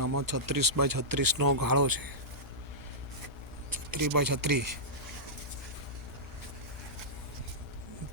આમાં 36x36નો ગાળો છે. 36x36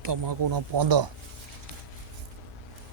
તમાકુનો પોંદો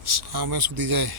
સામે સુધી જાય.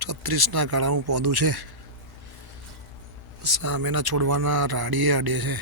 36ના ગાળાનું પોંદું છે. સામેના છોડવાના રાડીએ અડે છે.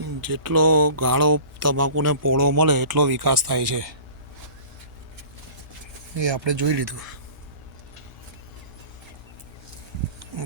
જેટલો ગાળો તમાકુને પહોળો મળે એટલો વિકાસ થાય છે એ આપણે જોઈ લીધું.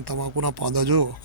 તમાકુના પોંદા જુઓ.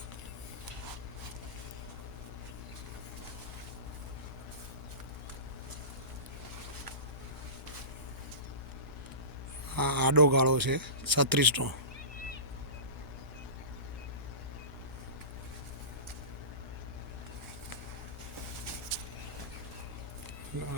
આ આડો ગાળો છે 36નો.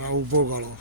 આ ઊભો ગાળો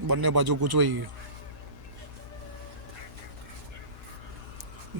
બંને બાજુ ગૂંચવાઈ ગયો.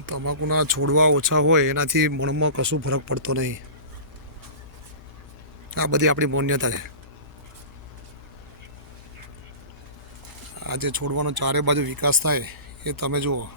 તમાકુના છોડવા ઓછા હોય એનાથી મણમાં કશું ફરક પડતો નહીં. આ બધી આપણી માન્યતા છે. આ જે છોડવાનો ચારે બાજુ વિકાસ થાય એ તમે જુઓ.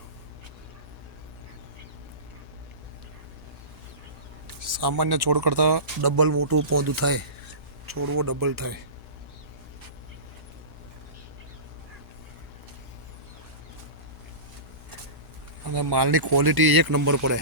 સામાન્ય છોડ કરતાં ડબલ મોટું પોંદું થાય. છોડવો ડબલ થાય. અને માલની ક્વોલિટી એક નંબર પડે.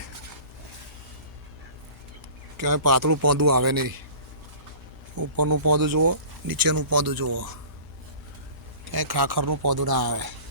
ક્યાંય પાતળું પોંદું આવે નહીં. ઉપરનું પોંદું જુઓ, નીચેનું પોંદું જુઓ. ક્યાંય ખાખરનું પોંદું ના આવે.